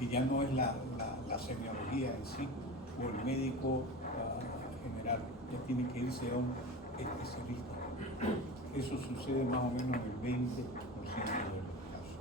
que ya no es la semiología en sí o el médico general, ya tiene que irse a un especialista. Eso sucede más o menos en el 20% de los casos,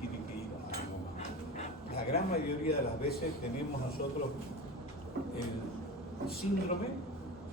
que tiene que ir a algo más. La gran mayoría de las veces tenemos nosotros el síndrome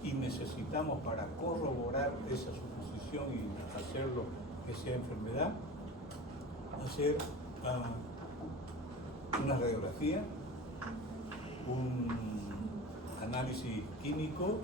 y necesitamos, para corroborar esa suposición y hacerlo que sea enfermedad, hacer una radiografía, un análisis químico,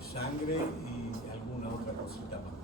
sangre y alguna otra cosita más.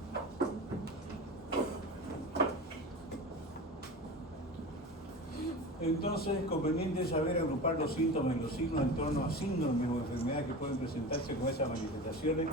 Entonces es conveniente saber agrupar los síntomas y los signos en torno a síndromes o enfermedades que pueden presentarse con esas manifestaciones.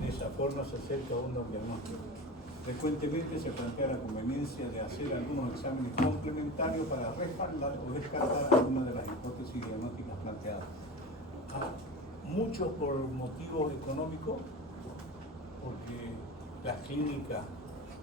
De esa forma se acerca uno al diagnóstico. Frecuentemente se plantea la conveniencia de hacer algunos exámenes complementarios para respaldar o descartar algunas de las hipótesis diagnósticas planteadas. Muchos por motivos económicos, porque las clínicas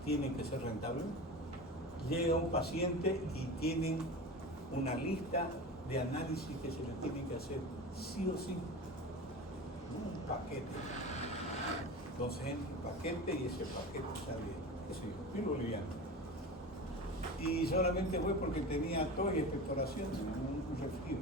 tienen que ser rentables. Llega un paciente y tienen una lista de análisis que se le tiene que hacer sí o sí, un paquete. Entonces entra el paquete y ese paquete sale, pilo liviano. Y solamente fue porque tenía tos y expectoración, un resfrío.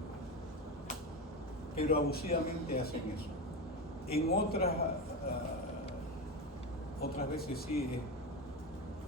Pero abusivamente hacen eso. En otras veces sí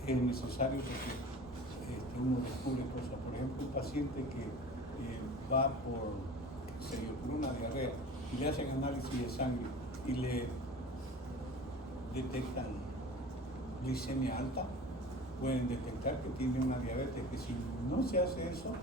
es necesario que uno descubre cosas. Por ejemplo, un paciente que va por una diarrea y le hacen análisis de sangre y le detectan glicemia alta, pueden detectar que tiene una diabetes, que si no se hace eso,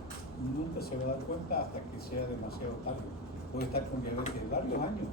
nunca se va a dar cuenta hasta que sea demasiado tarde. Puede estar con diabetes varios años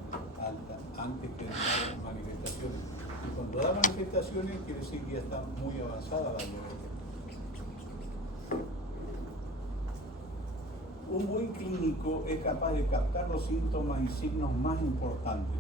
antes que den manifestaciones. Y cuando da manifestaciones, quiere decir que ya está muy avanzada la diabetes. Un buen clínico es capaz de captar los síntomas y signos más importantes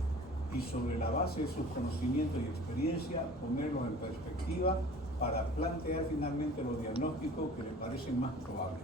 y sobre la base de sus conocimientos y experiencia ponerlos en perspectiva para plantear finalmente los diagnósticos que le parecen más probables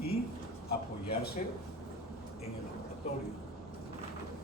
y apoyarse en el laboratorio.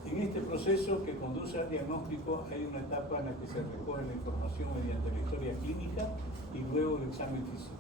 En este proceso que conduce al diagnóstico hay una etapa en la que se recoge la información mediante la historia clínica y luego el examen físico.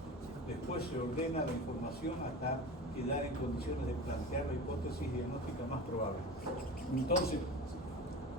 Después se ordena la información hasta quedar en condiciones de plantear la hipótesis diagnóstica más probable. Entonces,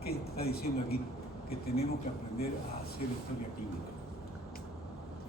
¿qué está diciendo aquí? Que tenemos que aprender a hacer historia clínica.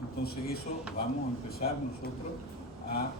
Entonces eso vamos a empezar nosotros a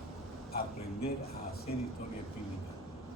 aprender a hacer historia clínica.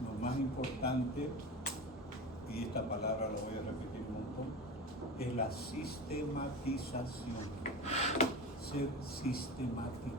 Lo más importante, y esta palabra la voy a repetir un montón, es la sistematización. Ser sistemático.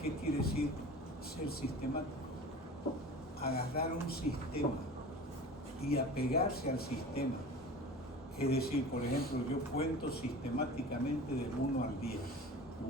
¿Qué quiere decir ser sistemático? Agarrar un sistema y apegarse al sistema. Es decir, por ejemplo, yo cuento sistemáticamente del 1 al 10.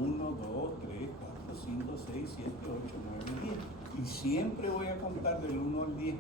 1, 2, 3, 4, 5, 6, 7, 8, 9, 10. Y siempre voy a contar del 1 al 10.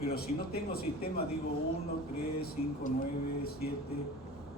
Pero si no tengo sistema, digo 1, 3, 5, 9, 7,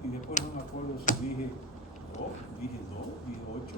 y después no me acuerdo si dije 2, dije 8,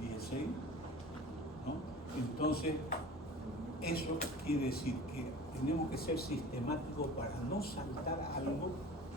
dije 6, ¿no? Entonces, eso quiere decir que tenemos que ser sistemáticos para no saltar algo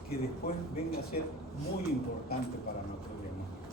que después venga a ser muy importante para nuestro diagnóstico.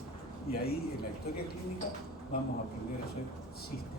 Y ahí, en la historia clínica, vamos a aprender a ser sistemáticos.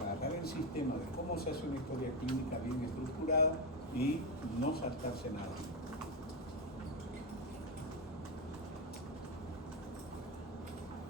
Agarrar el sistema de cómo se hace una historia clínica bien estructurada y no saltarse nada.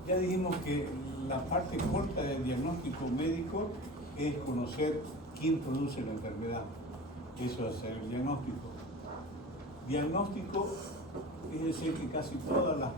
Ya dijimos que la parte corta del diagnóstico médico es conocer quién produce la enfermedad. Eso es hacer el diagnóstico. Diagnóstico es decir que casi todas las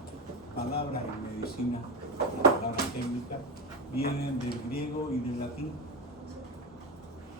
palabras en medicina, las palabras técnicas, vienen del griego y del latín.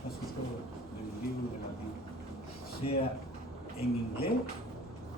Casi todo del griego y del latín. Sea en inglés,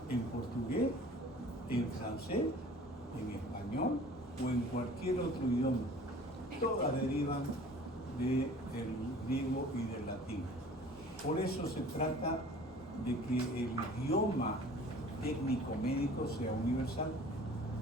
en portugués, en francés, en español o en cualquier otro idioma. Todas derivan del griego y del latín. Por eso se trata de que el idioma técnico médico sea universal.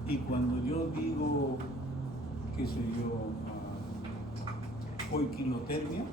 Y cuando yo digo, qué sé yo, poiquilotermia,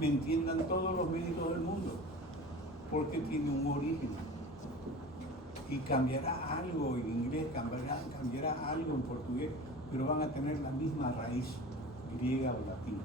me entiendan todos los médicos del mundo, porque tiene un origen. Y cambiará algo en inglés, cambiará algo en portugués, pero van a tener la misma raíz griega o latina.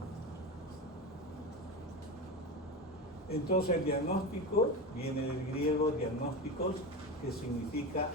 Entonces el diagnóstico viene del griego diagnósticos, que significa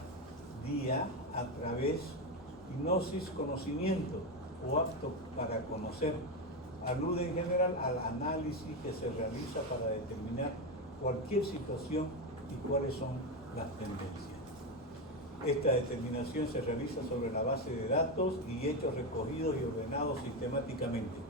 día a través, y gnosis, conocimiento o apto para conocer. Alude en general al análisis que se realiza para determinar cualquier situación y cuáles son las tendencias. Esta determinación se realiza sobre la base de datos y hechos recogidos y ordenados sistemáticamente.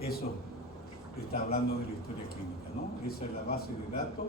Eso está hablando de la historia clínica, ¿no? Esa es la base de datos,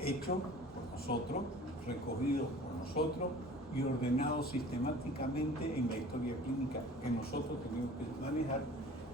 hechos por nosotros, recogidos por nosotros y ordenados sistemáticamente en la historia clínica que nosotros tenemos que manejar,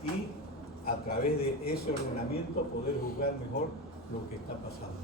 y a través de ese ordenamiento poder juzgar mejor lo que está pasando.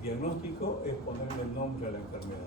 Diagnóstico es ponerle el nombre a la enfermedad.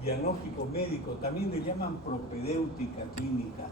Diagnóstico médico, también le llaman propedéutica clínica.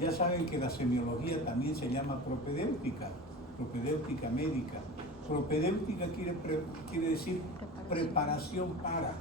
Ya saben que la semiología también se llama propedéutica médica. Propedéutica quiere decir preparación para.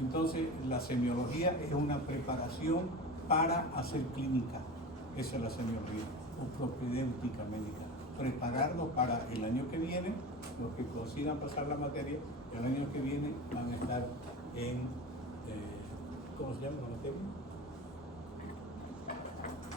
Entonces la semiología es una preparación para hacer clínica. Esa es la semiología, o propedéutica médica. Prepararlos para el año que viene, los que consigan pasar la materia, el año que viene van a estar en, ¿cómo se llama la materia?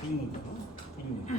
Clínica, ¿no? Clínica.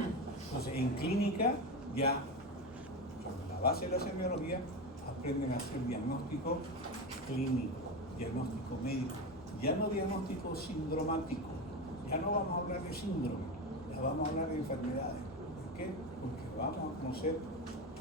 Entonces, en clínica ya, sobre la base de la semiología, aprenden a hacer diagnóstico clínico, diagnóstico médico, ya no diagnóstico sindromático. Ya no vamos a hablar de síndrome, ya vamos a hablar de enfermedades. ¿Por qué? Porque vamos a conocer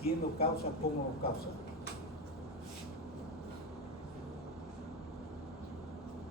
quién lo causa, cómo lo causa.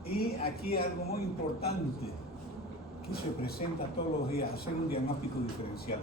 Y aquí algo muy importante que se presenta todos los días, hacer un diagnóstico diferencial.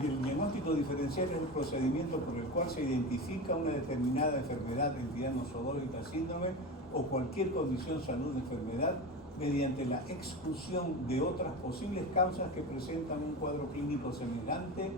Y el diagnóstico diferencial es el procedimiento por el cual se identifica una determinada enfermedad, entidad nosológica, síndrome o cualquier condición, salud, enfermedad, mediante la exclusión de otras posibles causas que presentan un cuadro clínico semejante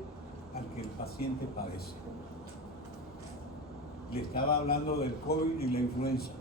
al que el paciente padece. Le estaba hablando del COVID y la influenza.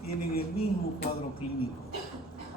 Tienen el mismo cuadro clínico.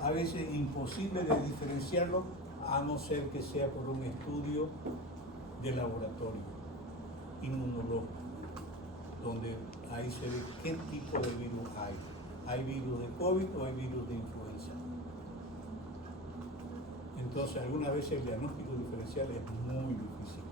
A veces imposible de diferenciarlo, a no ser que sea por un estudio de laboratorio inmunológico, donde ahí se ve qué tipo de virus hay. ¿Hay virus de COVID o hay virus de influenza? Entonces, algunas veces el diagnóstico diferencial es muy difícil.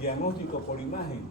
Diagnóstico por imagen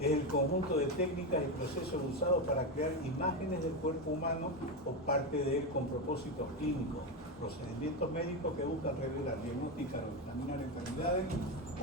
es el conjunto de técnicas y procesos usados para crear imágenes del cuerpo humano o parte de él con propósitos clínicos, procedimientos médicos que buscan revelar, diagnosticar o examinar enfermedades,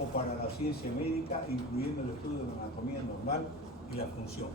o para la ciencia médica, incluyendo el estudio de la anatomía normal y la función.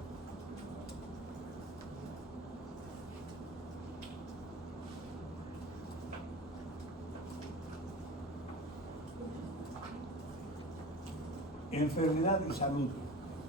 Enfermedad y salud.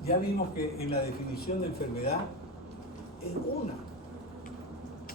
Ya vimos que en la definición de enfermedad es una.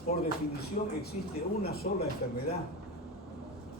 Por definición existe una sola enfermedad.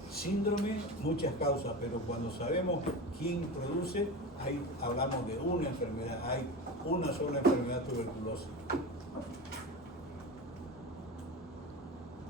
Síndrome, muchas causas, pero cuando sabemos quién produce, ahí hablamos de una enfermedad. Hay una sola enfermedad, tuberculosis.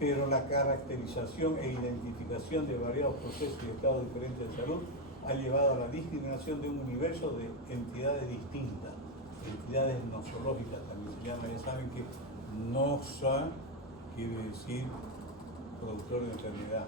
Pero la caracterización e identificación de variados procesos y estados diferentes de salud ha llevado a la discriminación de un universo de entidades distintas, entidades nosológicas también se llama. Ya saben que nosa quiere decir productor de enfermedad.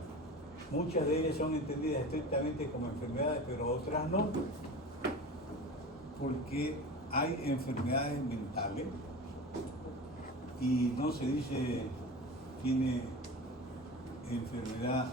Muchas de ellas son entendidas estrictamente como enfermedades, pero otras no, porque hay enfermedades mentales y no se dice tiene enfermedad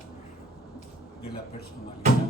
de la personalidad.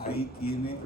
Ahí tiene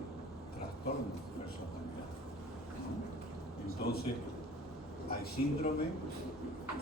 trastorno de personalidad. Entonces, hay síndrome,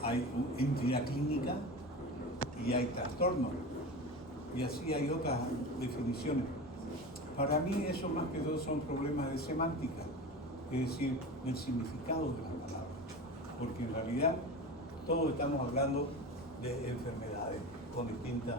hay entidad clínica y hay trastorno. Y así hay otras definiciones. Para mí eso más que todo son problemas de semántica, es decir, del significado de la palabra. Porque en realidad Todos estamos hablando de enfermedades con distintas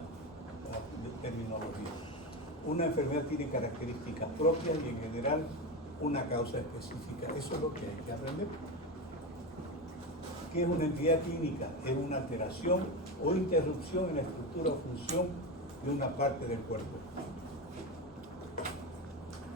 terminologías. Una enfermedad tiene características propias y en general una causa específica. Eso es lo que hay que aprender. ¿Qué es una entidad clínica? Es una alteración o interrupción en la estructura o función de una parte del cuerpo.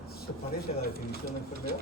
¿Se parece a la definición de enfermedad?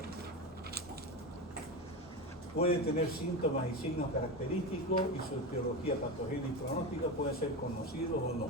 Puede tener síntomas y signos característicos y su etiología patogénica y pronóstica pueden ser conocidos o no.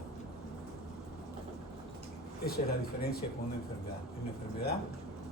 Esa es la diferencia con una enfermedad. Una enfermedad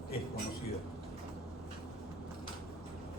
es conocida.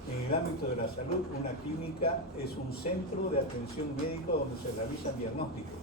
En el ámbito de la salud, una clínica es un centro de atención médica donde se realizan diagnósticos,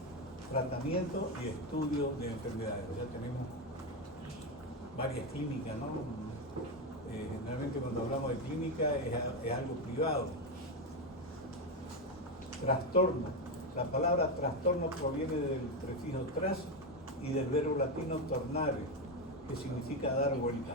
tratamientos y estudios de enfermedades. O sea, tenemos varias clínicas, ¿no? Generalmente cuando hablamos de clínica es algo privado. Trastorno. La palabra trastorno proviene del prefijo tras y del verbo latino tornare, que significa dar vuelta.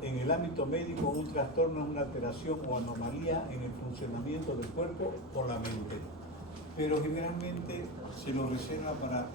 En el ámbito médico, un trastorno es una alteración o anomalía en el funcionamiento del cuerpo o la mente, pero generalmente se lo reserva para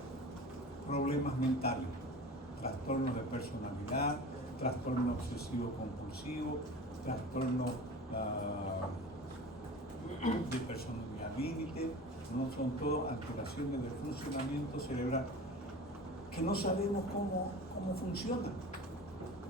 problemas mentales, trastornos de personalidad, trastorno obsesivo-compulsivo, trastorno de personalidad límite, no son todas alteraciones del funcionamiento cerebral que no sabemos cómo funcionan.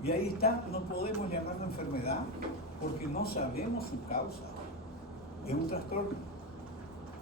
Y ahí está, no podemos llamarlo enfermedad porque no sabemos su causa. Es un trastorno.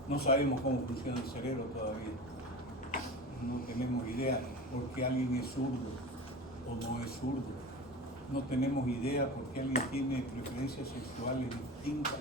No sabemos cómo funciona el cerebro todavía. No tenemos idea por qué alguien es zurdo o no es zurdo. No tenemos idea por qué alguien tiene preferencias sexuales distintas.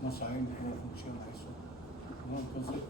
No sabemos cómo funciona eso, ¿no? Entonces,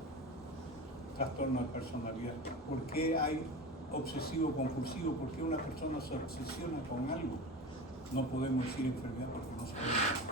trastorno de personalidad. ¿Por qué hay obsesivo-compulsivo? ¿Por qué una persona se obsesiona con algo? No podemos decir enfermedad porque no sabemos.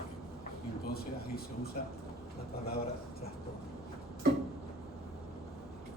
Entonces, ahí se usa la palabra trastorno.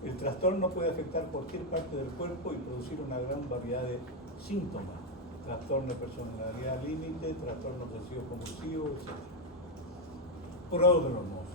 El trastorno puede afectar cualquier parte del cuerpo y producir una gran variedad de síntomas. Trastorno de personalidad límite, trastorno obsesivo-compulsivo, etc. Pródromos.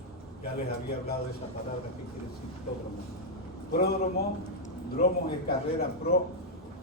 Ya les había hablado de esa palabra. ¿Qué quiere decir pródromo? Pródromo, dromos es carrera,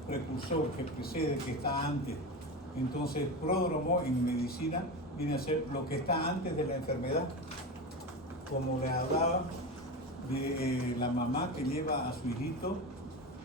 precursor, que precede, que está antes. Entonces, pródromo en medicina viene a ser lo que está antes de la enfermedad. Como les hablaba de la mamá que lleva a su hijito,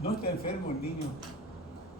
no está enfermo el niño,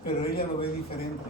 pero ella lo ve diferente.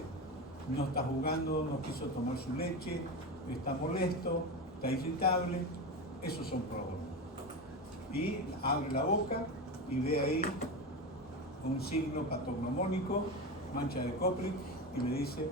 No está jugando, no quiso tomar su leche, está molesto, está irritable. Esos son pródromos. Y abre la boca y ve ahí un signo patognomónico, mancha de Koplik, y le dice,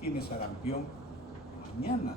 tiene sarampión, mañana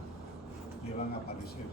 le van a aparecer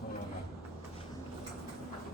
todas las.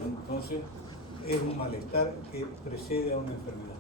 Entonces, es un malestar que precede a una enfermedad.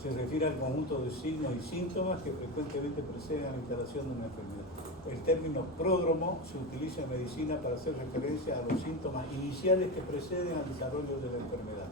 Se refiere al conjunto de signos y síntomas que frecuentemente preceden a la instalación de una enfermedad. El término pródromo se utiliza en medicina para hacer referencia a los síntomas iniciales que preceden al desarrollo de la enfermedad.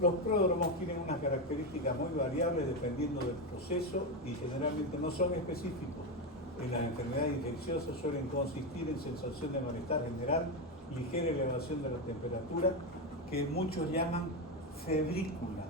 Los pródromos tienen unas características muy variables dependiendo del proceso y generalmente no son específicos. En las enfermedades infecciosas suelen consistir en sensación de malestar general, ligera elevación de la temperatura, que muchos llaman febrícula.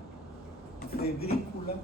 Febrícula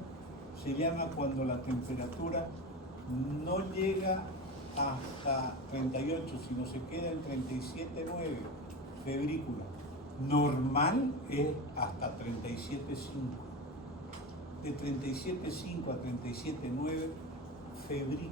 se llama cuando la temperatura no llega hasta 38, sino se queda en 37,9, febrícula. Normal es hasta 37,5. De 37,5 a 37,9, febrícula.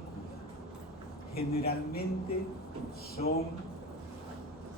Generalmente son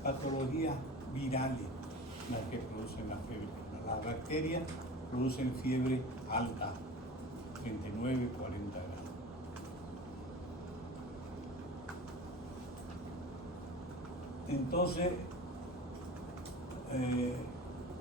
patologías virales las que producen la febrícula. Las bacterias producen fiebre alta, 39, 40 grados. Entonces,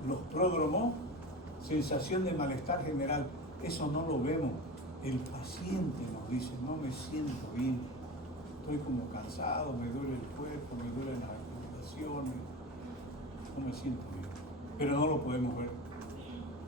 los pródromos, sensación de malestar general, eso no lo vemos. El paciente nos dice, no me siento bien, estoy como cansado, me duele el cuerpo, me duelen las articulaciones, no me siento bien, pero no lo podemos ver.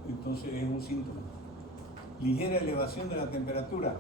Entonces es un síntoma. Ligera elevación de la temperatura,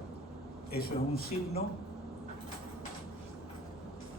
eso es un signo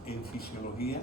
en fisiología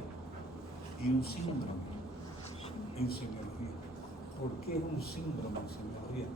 y un síndrome en semiología. ¿Por qué es un síndrome en semiología?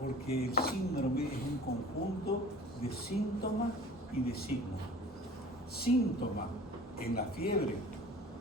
Porque el síndrome es un conjunto de síntomas y de signos. Síntomas en la fiebre,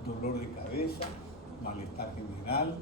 dolor de cabeza, malestar general,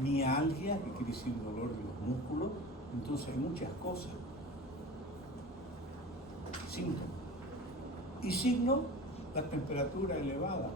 mialgia, que quiere decir dolor de los músculos. Entonces hay muchas cosas. Síntomas. Y signo, la temperatura elevada.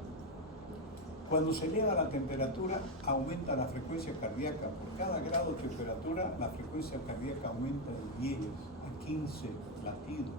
Cuando se eleva la temperatura, aumenta la frecuencia cardíaca. Por cada grado de temperatura, la frecuencia cardíaca aumenta de 10 a 15 latidos.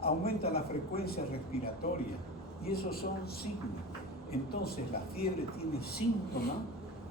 Aumenta la frecuencia respiratoria. Y esos son signos. Entonces, la fiebre tiene síntomas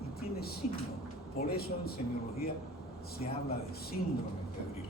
y tiene signos. Por eso en semiología se habla de síndrome febril,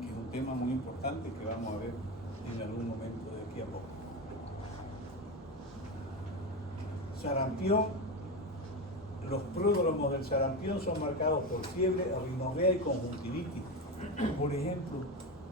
que es un tema muy importante que vamos a ver en algún momento de aquí a poco. Sarampión. Los pródromos del sarampión son marcados por fiebre, rinorrea y conjuntivitis. Por ejemplo,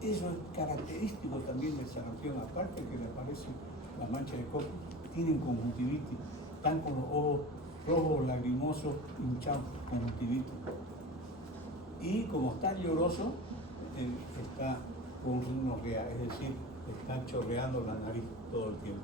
eso es característico también del sarampión, aparte que le aparece la mancha de coco, tienen conjuntivitis, están con los ojos rojos, lagrimosos, hinchados, conjuntivitis. Y como está lloroso, está con rinorrea, es decir, está chorreando la nariz todo el tiempo.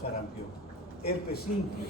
Sarampión. Herpes simple.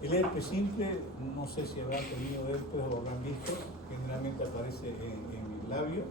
El herpes simple, no sé si habrán tenido herpes o habrán visto, generalmente aparece en el labio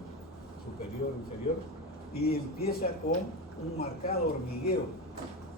superior, inferior, y empieza con un marcado hormigueo,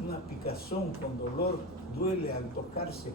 una picazón con dolor, duele al tocarse,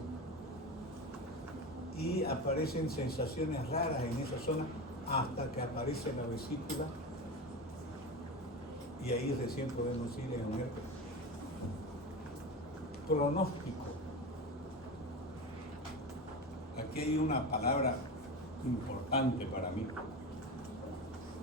y aparecen sensaciones raras en esa zona hasta que aparece la vesícula, y ahí recién podemos decirle en un herpes. Pronóstico. Aquí hay una palabra importante para mí,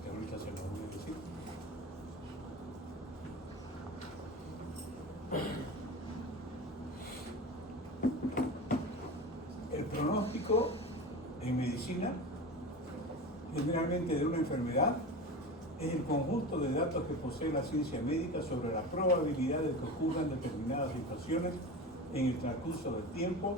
que ahorita se lo voy a decir. El pronóstico en medicina, generalmente de una enfermedad, es el conjunto de datos que posee la ciencia médica sobre la probabilidad de que ocurran determinadas situaciones en el transcurso del tiempo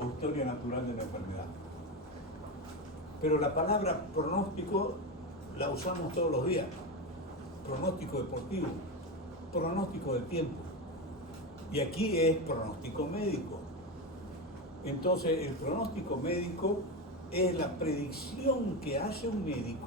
o historia natural de la enfermedad. Pero la palabra pronóstico la usamos todos los días. Pronóstico deportivo, pronóstico del tiempo. Y aquí es pronóstico médico. Entonces, el pronóstico médico es la predicción que hace un médico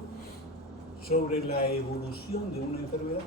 sobre la evolución de una enfermedad.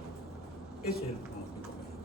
Ese es el pronóstico médico.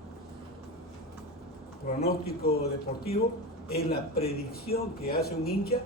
Pronóstico deportivo es la predicción que hace un hincha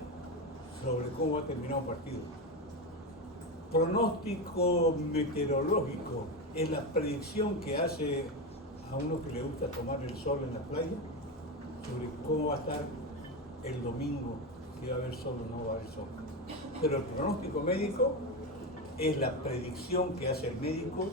sobre cómo va a terminar un partido. Pronóstico meteorológico es la predicción que hace a uno que le gusta tomar el sol en la playa sobre cómo va a estar el domingo, si va a haber sol o no va a haber sol. Pero el pronóstico médico es la predicción que hace el médico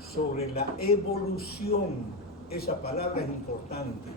sobre la evolución. Esa palabra es importante.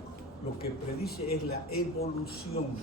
Lo que predice es la evolución.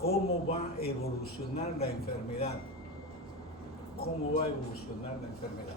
¿Cómo va a evolucionar la enfermedad? ¿Cómo va a evolucionar la enfermedad?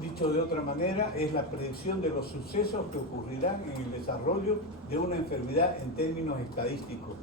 Dicho de otra manera, es la predicción de los sucesos que ocurrirán en el desarrollo de una enfermedad en términos estadísticos.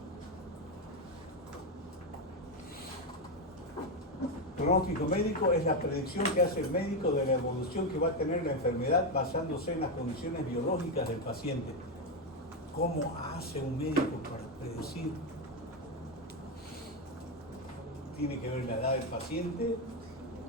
Pronóstico médico es la predicción que hace el médico de la evolución que va a tener la enfermedad basándose en las condiciones biológicas del paciente. ¿Cómo hace un médico para predecir? Tiene que ver la edad del paciente,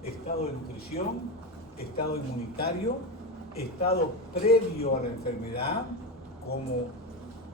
estado de nutrición, estado inmunitario, estado previo a la enfermedad, como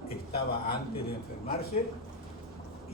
estaba antes de enfermarse,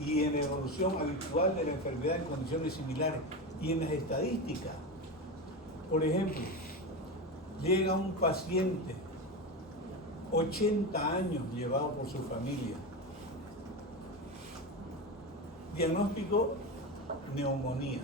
y en la evolución habitual de la enfermedad en condiciones similares. Y en las estadísticas, por ejemplo, llega un paciente, 80 años llevado por su familia, diagnóstico neumonía,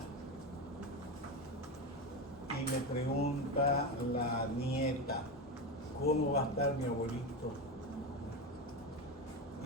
y le pregunta la nieta, ¿cómo va a estar mi abuelito?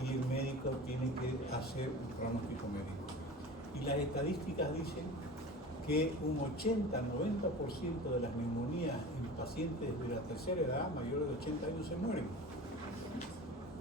Y el médico tiene que hacer un pronóstico médico. Y las estadísticas dicen que un 80-90% de las neumonías en pacientes de la tercera edad, mayores de 80 años, se mueren.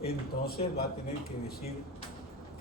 Entonces va a tener que decir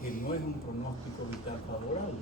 que no es un pronóstico vital favorable.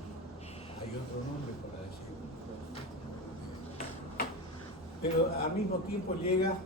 Hay otro nombre para decirlo. Pero al mismo tiempo llega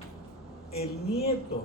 el nieto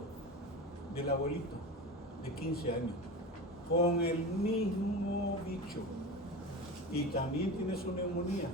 del abuelito de 15 años con el mismo bicho y también tiene su neumonía.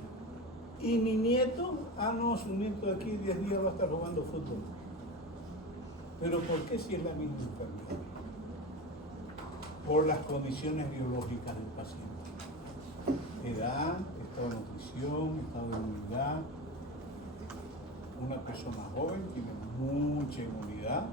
Y mi nieto, no, su nieto de aquí 10 días va a estar jugando fútbol. Pero ¿por qué si es la misma enfermedad? Por las condiciones biológicas del paciente. Edad, estado de nutrición, estado de inmunidad. Una persona joven tiene mucha inmunidad,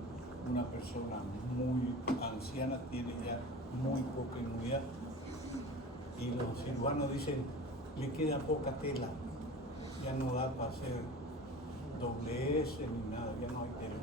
una persona muy anciana tiene ya muy poca inmunidad. Y los cirujanos dicen, le queda poca tela, ya no da para hacer doble S ni nada, ya no hay tela.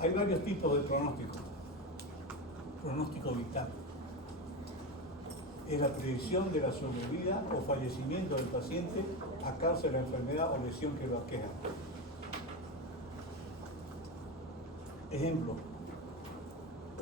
Hay varios tipos de pronóstico. Pronóstico vital es la predicción de la sobrevida o fallecimiento del paciente a causa de la enfermedad o lesión que lo aqueja. Ejemplo,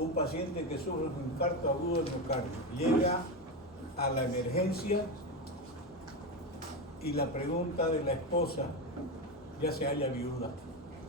un paciente que sufre un infarto agudo del miocardio llega a la emergencia y la pregunta de la esposa ya se halla viuda: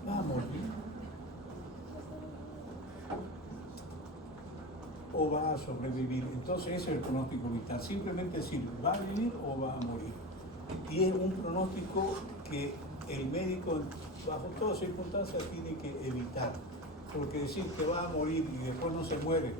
¿va a morir o va a sobrevivir? Entonces ese es el pronóstico vital, simplemente decir ¿va a vivir o va a morir? Y es un pronóstico que el médico bajo todas circunstancias tiene que evitar, porque decir que va a morir y después no se muere,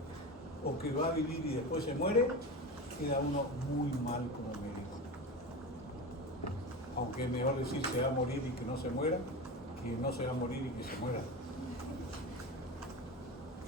o que va a vivir y después se muere, queda uno muy mal como médico. Aunque es mejor decir se va a morir y que no se muera, que no se va a morir y que se muera.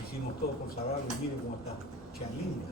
Hicimos todo por salvarlo y mire cómo está, chalinda.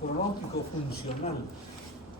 Pronóstico funcional.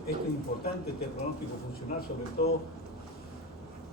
Esto es importante, este pronóstico funcional, sobre todo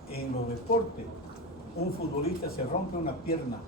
en los deportes. Un futbolista se rompe una pierna.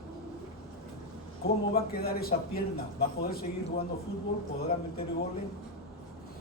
¿Cómo va a quedar esa pierna? ¿Va a poder seguir jugando fútbol? ¿Podrá meter goles?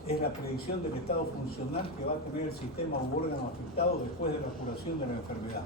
Es la predicción del estado funcional que va a tener el sistema u órgano afectado después de la curación de la enfermedad.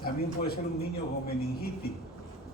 También puede ser un niño con meningitis.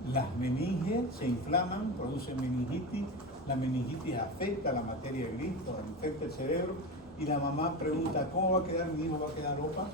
Las meninges se inflaman, producen meningitis. La meningitis afecta la materia gris, afecta el cerebro. Y la mamá pregunta, ¿cómo va a quedar mi hijo? ¿Va a quedar OPA?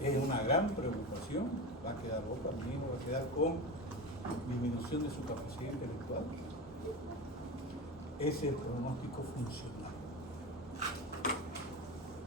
Es una gran preocupación. ¿Va a quedar OPA? Mi hijo va a quedar con disminución de su capacidad intelectual. Ese es el pronóstico funcional.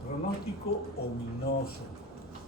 Pronóstico ominoso.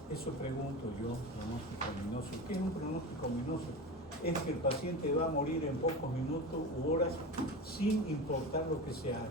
Eso pregunto yo, pronóstico ominoso. ¿Qué es un pronóstico ominoso? Es que el paciente va a morir en pocos minutos u horas sin importar lo que se haga.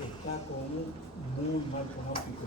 Está con un muy mal pronóstico.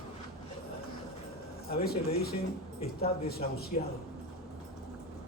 A veces le dicen, está desahuciado.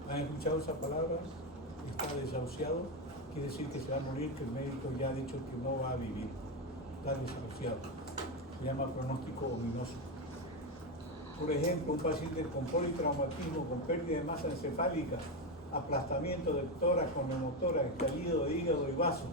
¿Han escuchado esa palabra? Está desahuciado. Quiere decir que se va a morir, que el médico ya ha dicho que no va a vivir. Está desahuciado. Se llama pronóstico ominoso. Por ejemplo, un paciente con politraumatismo, con pérdida de masa encefálica, aplastamiento de tórax con neumotórax, estallido de hígado y vaso,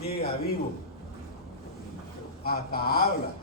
llega vivo, hasta habla,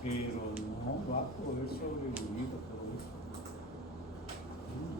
pero no va a poder sobrevivir por eso.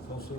Entonces,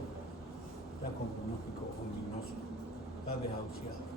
está con pronóstico ominoso, está desahuciado.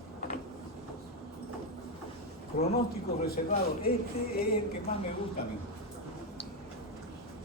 Pronóstico reservado, este es el que más me gusta a mí.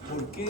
¿Por qué?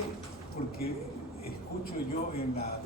Porque escucho yo en la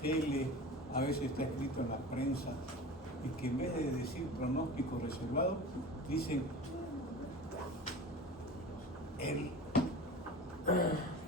tele, a veces está escrito en la prensa, y que en vez de decir pronóstico reservado, dicen el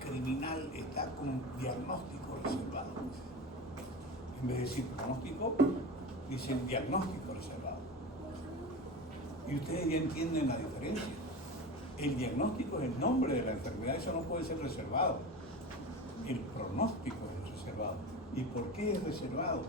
criminal está con diagnóstico reservado. En vez de decir pronóstico, dicen diagnóstico reservado. Y ustedes ya entienden la diferencia. El diagnóstico es el nombre de la enfermedad, eso no puede ser reservado. El pronóstico es reservado. ¿Y por qué es reservado?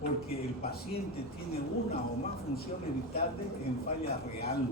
Porque el paciente tiene una o más funciones vitales en falla real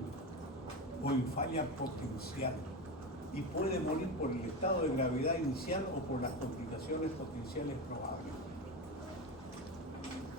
o en falla potencial. y puede morir por el estado de gravedad inicial o por las complicaciones potenciales probables.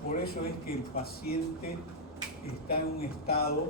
Por eso es que el paciente está en un estado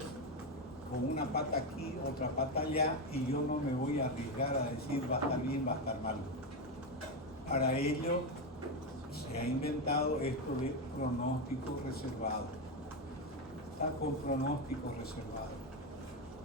con una pata aquí, otra pata allá, y yo no me voy a arriesgar a decir va a estar bien, va a estar mal. Para ello se ha inventado esto de pronóstico reservado. Está con pronóstico reservado.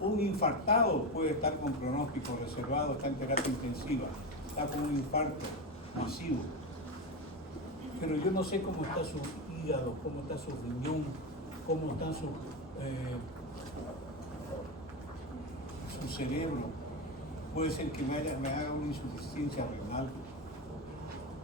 Un infartado puede estar con pronóstico reservado, está en terapia intensiva, está con un infarto masivo. Pero yo no sé cómo está su hígado, cómo está su riñón, cómo está su cerebro. Puede ser que me haga una insuficiencia renal,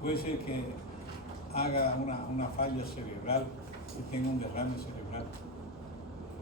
puede ser que haga una falla cerebral, que tenga un derrame cerebral.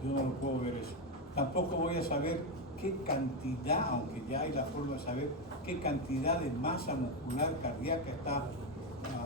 Yo no lo puedo ver eso. Tampoco voy a saber qué cantidad, aunque ya hay la forma de saber qué cantidad de masa muscular cardíaca está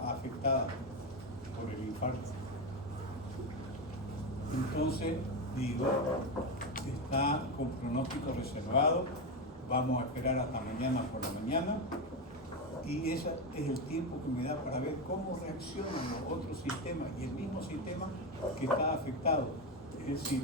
afectada por el infarto. Entonces, digo, está con pronóstico reservado, vamos a esperar hasta mañana por la mañana, y ese es el tiempo que me da para ver cómo reaccionan los otros sistemas y el mismo sistema que está afectado. Es decir,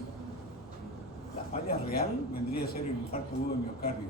la falla real vendría a ser el infarto agudo de miocardio,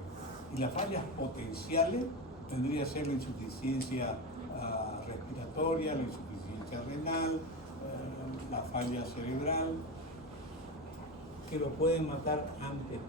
y las fallas potenciales vendría a ser la insuficiencia respiratoria, la insuficiencia renal, la falla cerebral, que lo pueden matar antes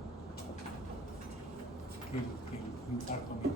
que el infarto mismo.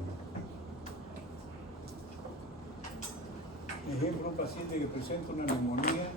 Ejemplo, un paciente que presenta una neumonía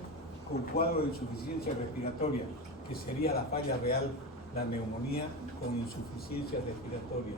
con cuadro de insuficiencia respiratoria, que sería la falla real, la neumonía con insuficiencia respiratoria.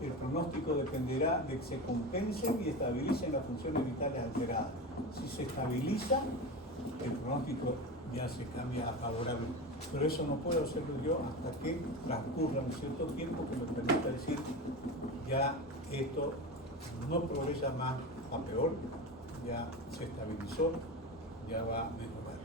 El pronóstico dependerá de que se compensen y estabilicen las funciones vitales alteradas. Si se estabiliza, el pronóstico ya se cambia a favorable. Pero eso no puedo hacerlo yo hasta que transcurra un cierto tiempo que me permita decir ya esto no progresa más a peor, ya se estabilizó, ya va a mejorar.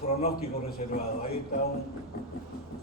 Pronóstico reservado. Ahí está un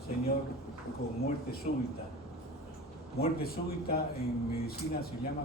señor con muerte súbita. Muerte súbita en medicina se llama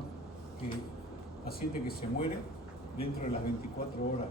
paciente que se muere dentro de las 24 horas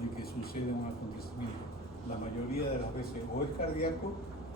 de que sucede un acontecimiento. La mayoría de las veces o es cardíaco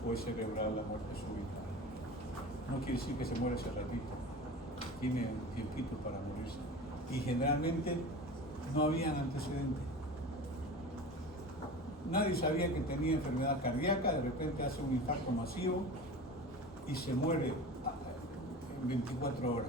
o es cerebral la muerte súbita. No quiere decir que se muere ese ratito, tiene un tiempito para morirse. Y generalmente no habían antecedentes. Nadie sabía que tenía enfermedad cardíaca, de repente hace un infarto masivo y se muere en 24 horas.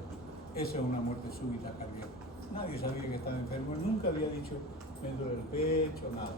Esa es una muerte súbita cardíaca. Nadie sabía que estaba enfermo, nunca había dicho me duele el pecho, nada.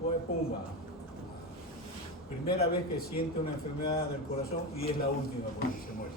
Pues pumba. Primera vez que siente una enfermedad del corazón y es la última porque se muere.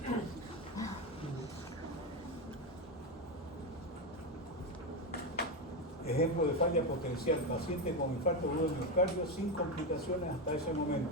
Ejemplo de falla potencial, paciente con infarto agudo de miocardio sin complicaciones hasta ese momento.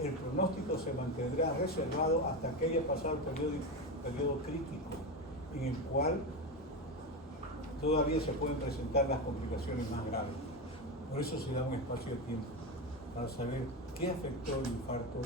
El pronóstico se mantendrá reservado hasta que haya pasado el periodo crítico, en el cual todavía se pueden presentar las complicaciones más graves. Por eso se da un espacio de tiempo para saber qué afectó el infarto,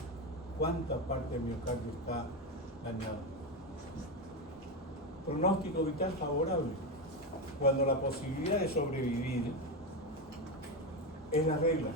cuánta parte del miocardio está dañado. Pronóstico vital favorable. Cuando la posibilidad de sobrevivir es la regla,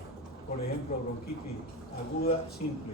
por ejemplo, bronquitis aguda simple,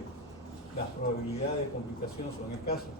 las probabilidades de complicación son escasas.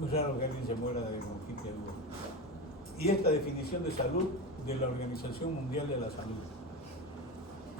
Muy raro que alguien se muera de bronquitis aguda. Y esta definición de salud de la Organización Mundial de la Salud,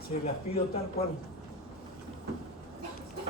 se las pido tal cual.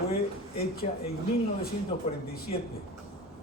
Fue hecha en 1947.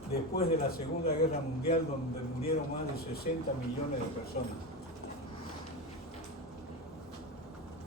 Después de la Segunda Guerra Mundial, donde murieron más de 60 millones de personas.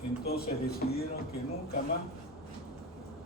Entonces decidieron que nunca más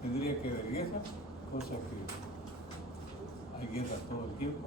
tendría que haber guerra, cosa que hay guerra todo el tiempo,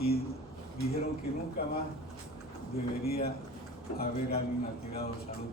y dijeron que nunca más debería haber alguien alterado de salud.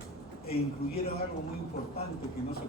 E incluyeron algo muy importante que no se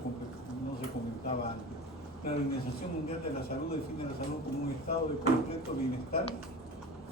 comentaba antes. La Organización Mundial de la Salud define la salud como un estado de completo bienestar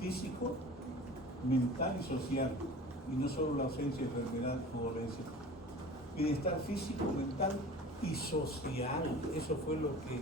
físico, mental y social, y no solo la ausencia de enfermedad o dolencia. Bienestar físico, mental y social, eso fue lo que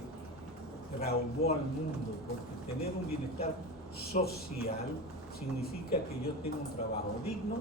traumó al mundo, porque tener un bienestar social significa que yo tengo un trabajo digno,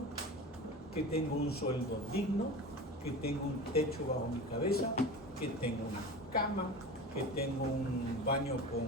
que tengo un sueldo digno, que tengo un techo bajo mi cabeza, que tengo una cama, que tengo un baño con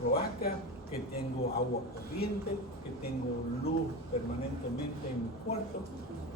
cloaca, que tengo agua corriente, que tengo luz permanentemente en mi cuarto.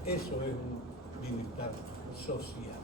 Eso es un bienestar social.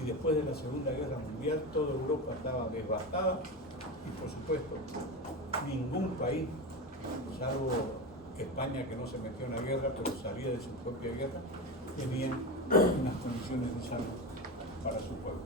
Y después de la Segunda Guerra Mundial, toda Europa estaba devastada y, por supuesto, ningún país, salvo España, que no se metió en la guerra, pero salía de su propia guerra, tenía unas condiciones de salud para su pueblo.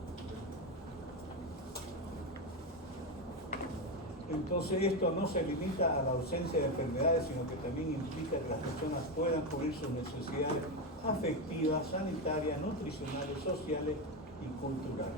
Entonces esto no se limita a la ausencia de enfermedades, sino que también implica que las personas puedan cubrir sus necesidades afectivas, sanitarias, nutricionales, sociales y culturales.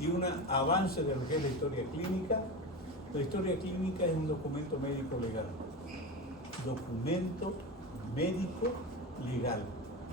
Y un avance de lo que es la historia clínica. La historia clínica es un documento médico legal. Documento médico legal.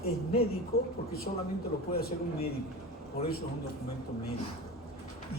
Es médico porque solamente lo puede hacer un médico, por eso es un documento médico.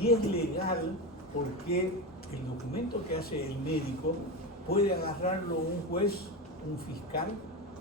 Y es legal porque el documento que hace el médico puede agarrarlo un juez, un fiscal,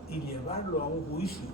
y llevarlo a un juicio.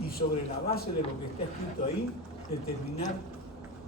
Y sobre la base de lo que está escrito ahí, determinar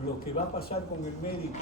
lo que va a pasar con el médico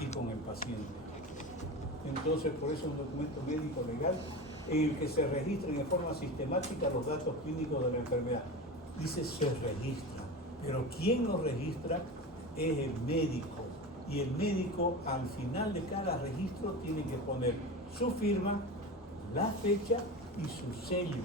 y con el paciente. Entonces, por eso es un documento médico legal en el que se registran en forma sistemática los datos clínicos de la enfermedad. Dice se registra, pero quien lo registra es el médico. Y el médico al final de cada registro tiene que poner su firma, la fecha y su sello.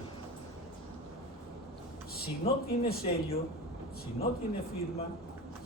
Si no tiene sello, si no tiene firma,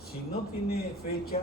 si no tiene fecha,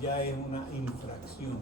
ya es una infracción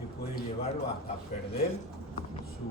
que puede llevarlo hasta perder su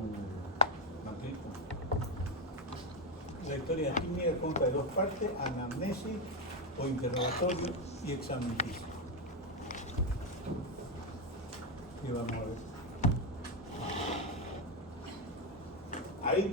matrícula. La historia clínica consta de dos partes: anamnesis o interrogatorio y examen físico. Y vamos a ver. Ahí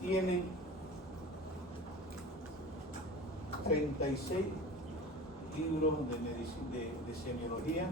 tienen 36 libros de semiología